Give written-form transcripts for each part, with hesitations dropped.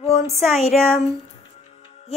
ஓம் சாய்ராம்.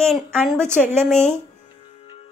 என் அன்பு செல்லமே,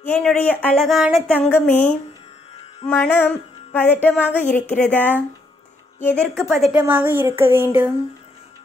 என்னுடைய அழகான தங்கமே, மனம் பதட்டமாக இருக்கிறதா? எதற்கு பதட்டமாக இருக்க வேண்டும்?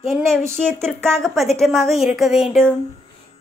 என்ன விஷயத்திற்காக பதட்டமாக இருக்க வேண்டும்?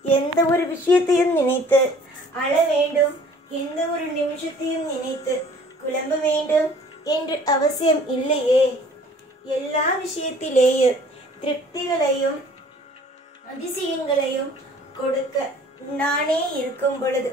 எந்த ஒரு விஷயத்தையும் நினைத்து அழ வேண்டும், எந்த ஒரு நிமிஷத்தையும் நினைத்து குழம்ப வேண்டும் என்று அவசியம் இல்லையே. எல்லா விஷயத்திலேயும் திருப்திகளையும் அதிசயங்களையும் கொடுக்க நானே இருக்கும் பொழுது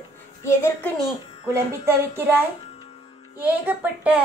எதற்கு நீ குழம்பி தவிக்கிறாய்? ஏகப்பட்ட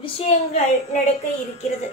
விஷயங்கள் நடக்க இருக்கிறது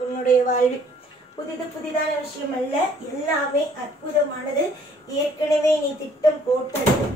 உன்னுடைய வாழ்வில். புதிதான விஷயம் அல்ல, எல்லாமே அற்புதமானது. ஏற்கனவே நீ திட்டம் போட்டது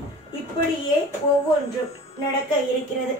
இப்படியே ஒவ்வொன்றும் நடக்க இருக்கிறது.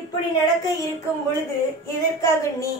இப்படி நடக்க இருக்கும் பொழுது எதற்காக நீ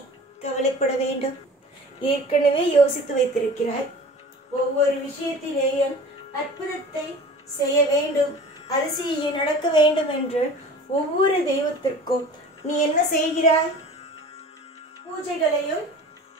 கவலைப்பட வேண்டும்? ஏற்கனவே யோசித்து வைத்திருக்கிறாய். ஒவ்வொரு விஷயத்திலேயும் அற்புதத்தை செய்ய வேண்டும், அதிசயம் நடக்க வேண்டும் என்று ஒவ்வொரு தெய்வத்திற்கும் நீ என்ன செய்கிறாய்? பூஜைகளையும்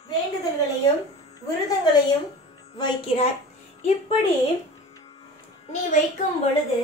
வேண்டுதல்களையும் விரதங்களையும் வைக்கிறாய். இப்படி நீ வைக்கும் பொழுது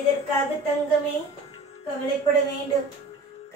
எதற்காக தங்கமே கவலைப்பட வேண்டும்?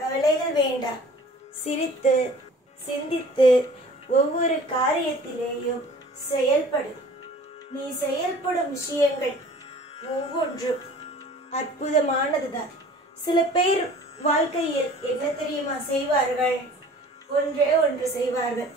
கவலைகள் வேண்டாம். சிரித்து சிந்தித்து ஒவ்வொரு காரியத்திலேயும் செயல்படு. நீ செயல்படும் விஷயங்கள் ஒவ்வொன்றும் அற்புதமானதுதான். சில பேர் வாழ்க்கையில் என்ன தெரியுமா செய்வார்கள்? ஒன்றே ஒன்று செய்வார்கள்.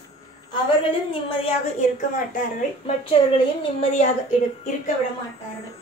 அவர்களும் நிம்மதியாக இருக்க மாட்டார்கள், மற்றவர்களையும் நிம்மதியாக இருக்க விட மாட்டார்கள்.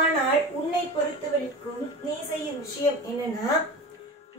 ஆனால் உன்னை பொறுத்தவரைக்கும் நீ செய்யும் விஷயம் என்னன்னா,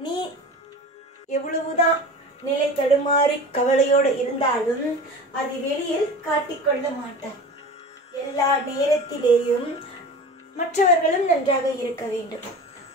நீ எவ்வளவுதான் நிலை தடுமாறி கவலையோடு இருந்தாலும் அது வெளியில் காட்டிக்கொள்ள மாட்டார். எல்லா நேரத்திலேயும் மற்றவர்களும் நன்றாக இருக்க வேண்டும்,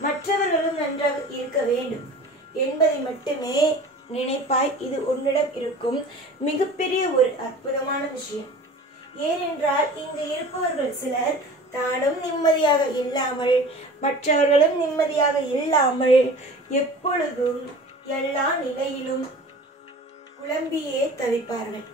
மற்றவர்களும் நன்றாக இருக்க வேண்டும் என்பதை மட்டுமே நினைப்பாய். இது உன்னிடம் இருக்கும் மிகப்பெரிய ஒரு அற்புதமான விஷயம். ஏனென்றால் இங்கு இருப்பவர்கள் சிலர் தானும் நிம்மதியாக இல்லாமல் மற்றவர்களும் நிம்மதியாக இல்லாமல் எப்பொழுதும் எல்லா நிலையிலும் குழம்பியே தவிப்பார்கள்.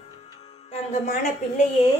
தங்கமான பிள்ளையே,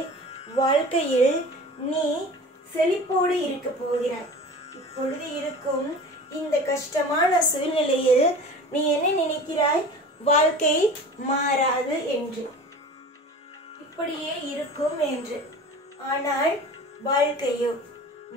வாழ்க்கையில் நீ செழிப்போடு இருக்க போகிறாய். இப்பொழுது இருக்கும் இந்த கஷ்டமான சூழ்நிலையில் நீ என்ன நினைக்கிறாய்? வாழ்க்கை மாறாது என்று, இப்படியே இருக்கும் என்று. ஆனால் வாழ்க்கையோ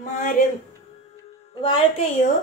மாறும். வாழ்க்கையோ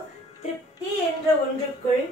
திருப்தி என்ற ஒன்றுக்குள்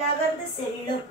நகர்ந்து செல்லும்.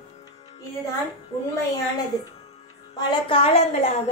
இதுதான் உண்மையானது. பல காலங்களாக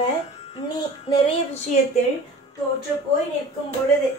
நீ நிறைய விஷயத்தில் தோற்று போய் நிற்கும் பொழுது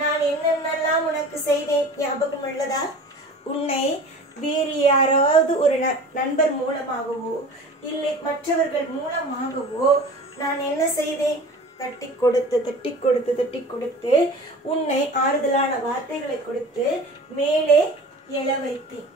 நான் என்னென்னலாம் உனக்கு செய்தேன் ஞாபகம் உள்ளதா? உன்னை வேறு யாராவது ஒரு நண்பர் மூலமாகவோ இல்லை மற்றவர்கள் மூலமாகவோ நான் என்ன செய்தேன்? தட்டி கொடுத்து உன்னை ஆறுதலான வார்த்தைகளை கொடுத்து மேலே எழ வைத்தேன்.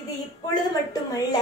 இது இப்பொழுது மட்டுமல்ல,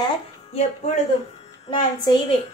எப்பொழுதும் நான் செய்வேன்.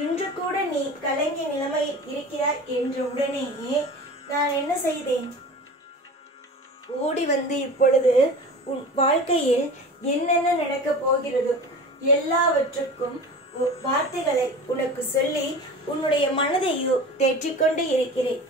இன்று கூட நீ கலங்கிய நிலைமையில் இருக்கிறாய் என்ற உடனேயே நான் என்ன செய்தேன்? ஓடி வந்து இப்பொழுது உன் வாழ்க்கையில் என்னென்ன நடக்க போகிறதோ எல்லாவற்றுக்கும் வார்த்தைகளை உனக்கு சொல்லி உன்னுடைய மனதையோ தேற்றிக்கொண்டு இருக்கிறேன்.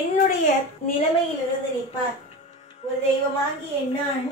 என்னுடைய நிலைமையிலிருந்து நீ பார். ஒரு தெய்வமாகிய நான்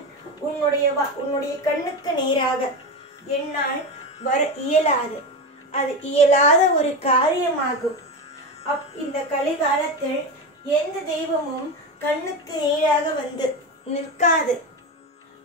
உன்னுடைய கண்ணுக்கு நேராக என்னால் வர இயலாது. அது இயலாத ஒரு காரியமாகும். இந்த கலிகாலத்தில் எந்த தெய்வமும் கண்ணுக்கு நேராக வந்து நிற்காது.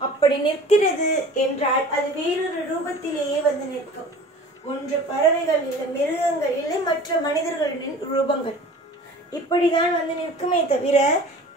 அப்படி நிற்கிறது என்றால் அது வேறொரு ரூபத்திலேயே வந்து நிற்கும். ஒன்று பறவைகள் இல்லை, மிருகங்கள் இல்லை, மற்ற மனிதர்களின் ரூபங்கள் இப்படிதான் வந்து நிற்குமே தவிர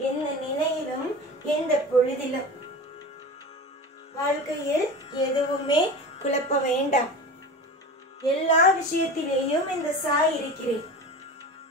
எந்த நிலையிலும் எந்த பொழுதிலும் வாழ்க்கையில் எதுவுமே குழப்ப வேண்டாம். எல்லா விஷயத்திலேயும் இந்த சாய் இருக்கிறேன்.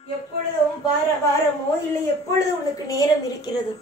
எப்பொழுதும் வாரமோ இல்லை எப்பொழுது உனக்கு நேரம் இருக்கிறது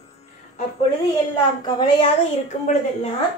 அப்பொழுது எல்லாம் கவலையாக இருக்கும் பொழுதெல்லாம்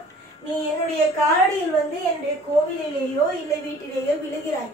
நீ என்னுடைய காலடியில் வந்து என்னுடைய கோவிலிலேயோ இல்லை வீட்டிலேயோ விழுகிறாய்.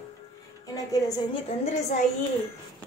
எனக்கு இதை செஞ்சு தந்துரு சாயி,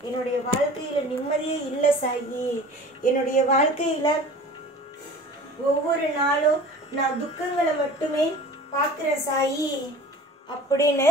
என்னுடைய வாழ்க்கையில நிம்மதியே இல்லை சாயி, என்னுடைய வாழ்க்கையில ஒவ்வொரு நாளும் நான் துக்கங்களை மட்டுமே பார்க்கிறேன் சாயி அப்படின்னு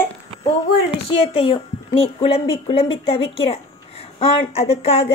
ஒவ்வொரு விஷயத்தையும் நீ குழம்பி தவிக்கிற. அதுக்காக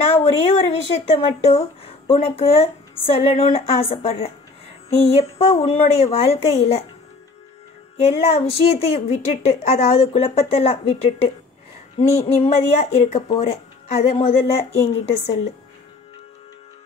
நான் ஒரே ஒரு விஷயத்தை மட்டும் உனக்கு சொல்லணும்னு ஆசைப்படுறேன். நீ எப்போ உன்னுடைய வாழ்க்கையில் எல்லா விஷயத்தையும் விட்டுட்டு, அதாவது குழப்பத்தெல்லாம் விட்டுட்டு நீ நிம்மதியாக இருக்க போகிற, அதை முதல்ல என்கிட்ட சொல்லு.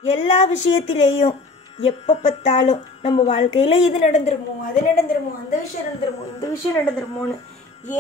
எல்லா விஷயத்திலேயும் எப்போ பார்த்தாலும் நம்ம வாழ்க்கையில் இது நடந்துருமோ, அது நடந்துருமோ, அந்த விஷயம் நடந்துருமோ, இந்த விஷயம் நடந்துருமோன்னு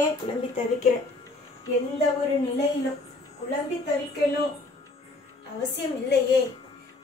ஏன் குழம்பி தவிக்கிற? எந்த ஒரு நிலையிலும் குழம்பி தவிக்கணும் அவசியம் இல்லையே.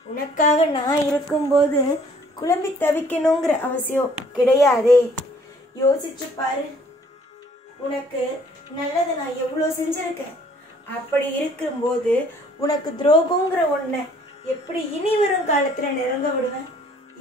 உனக்காக நான் இருக்கும்போது குழம்பி தவிக்கணுங்கிற அவசியம் கிடையாதே. யோசிச்சு பாரு, உனக்கு நல்லது நான் எவ்வளோ செஞ்சிருக்கேன். அப்படி இருக்கும்போது உனக்கு துரோகங்கிற ஒன்றை எப்படி இனி வரும் காலத்துல நெருங்க விடுவேன்?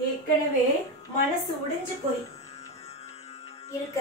ஏற்கனவே மனசு உடைஞ்சு போய் இருக்க.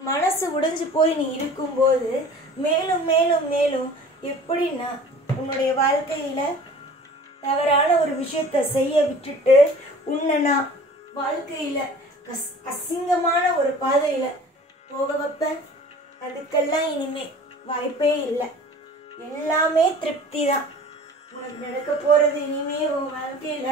மனசு உடைஞ்சு போய் நீ இருக்கும்போது மேலும் மேலும் மேலும் எப்படின்னா உன்னுடைய வாழ்க்கையில தவறான ஒரு விஷயத்த செய்ய விட்டுட்டு உன்னை நான் வாழ்க்கையில அசிங்கமான ஒரு பாதையில போக வைப்பேன். அதுக்கெல்லாம் இனிமே வாய்ப்பே இல்லை. எல்லாமே திருப்தி தான் உனக்கு நடக்க போறது. இனிமே உன் வாழ்க்கையில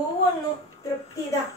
ஒவ்வொன்றும் திருப்தி தான்.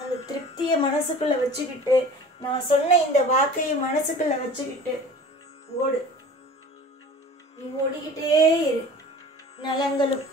அந்த திருப்தியை மனசுக்குள்ள வச்சுக்கிட்டு, நான் சொன்ன இந்த வாக்கையை மனசுக்குள்ள வச்சுக்கிட்டு ஓடு. நீ ஓடிக்கிட்டே இரு. நலங்களும்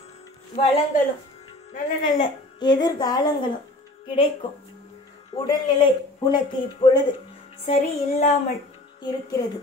வளங்களும் நல்ல நல்ல எதிர்காலங்களும் கிடைக்கும். உடல்நிலை உனக்கு இப்பொழுது சரி இல்லாமல் இருக்கிறது.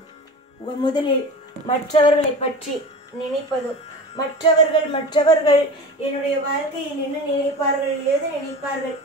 முதலில் மற்றவர்களை பற்றி நினைப்பதோ, மற்றவர்கள் என்னுடைய வாழ்க்கையில் என்ன நினைப்பார்கள், ஏது நினைப்பார்கள்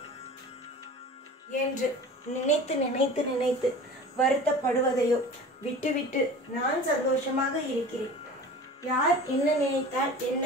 என்று நினைத்து நினைத்து நினைத்து வருத்தப்படுவதையோ விட்டுவிட்டு நான் சந்தோஷமாக இருக்கிறேன். யார் என்ன நினைத்தால் என்ன?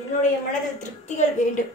என்னுடைய மனதில் திருப்திகள் வேண்டும்,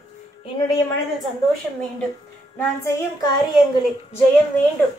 என்னுடைய மனதில் சந்தோஷம் வேண்டும், நான் செய்யும் காரியங்களில் ஜெயம் வேண்டும்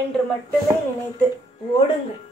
என்று மட்டுமே நினைத்து ஓடுங்கள்.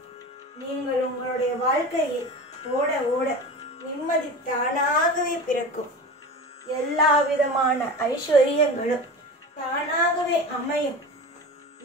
நீங்கள் உங்களுடைய வாழ்க்கையில் ஓட ஓட நிம்மதி தானாகவே பிறக்கும். எல்லா விதமான ஐஸ்வர்யங்களும் தானாகவே அமையும்.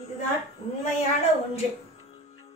இதுதான் உண்மையான ஒன்று.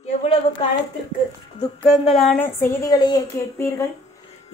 எவ்வளவு காலத்திற்கு துக்கங்களான செய்திகளையே கேட்பீர்கள்?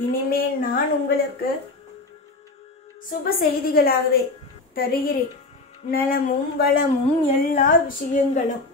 இனிமேல் நான் உங்களுக்கு சுப செய்திகளாகவே தருகிறேன். நலமும் வளமும் எல்லா விஷயங்களும்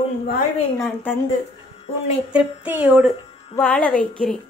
உன் வாழ்வில் நான் தந்து உன்னை திருப்தியோடு வாழ வைக்கிறேன்.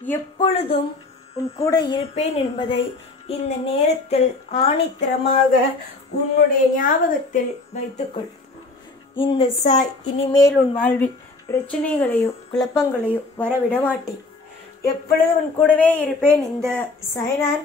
எப்பொழுதும் உன் கூட இருப்பேன் என்பதை இந்த நேரத்தில் ஆணித்தரமாக உன்னுடைய ஞாபகத்தில் வைத்துக்கொள். இந்த சாய் இனிமேல் உன் வாழ்வில் பிரச்சனைகளையோ குழப்பங்களையோ வரவிட மாட்டேன். எப்பொழுதும் உன் கூடவே இருப்பேன். இந்த சாய்ராம்.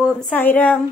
ஓம் சாய்ராம்.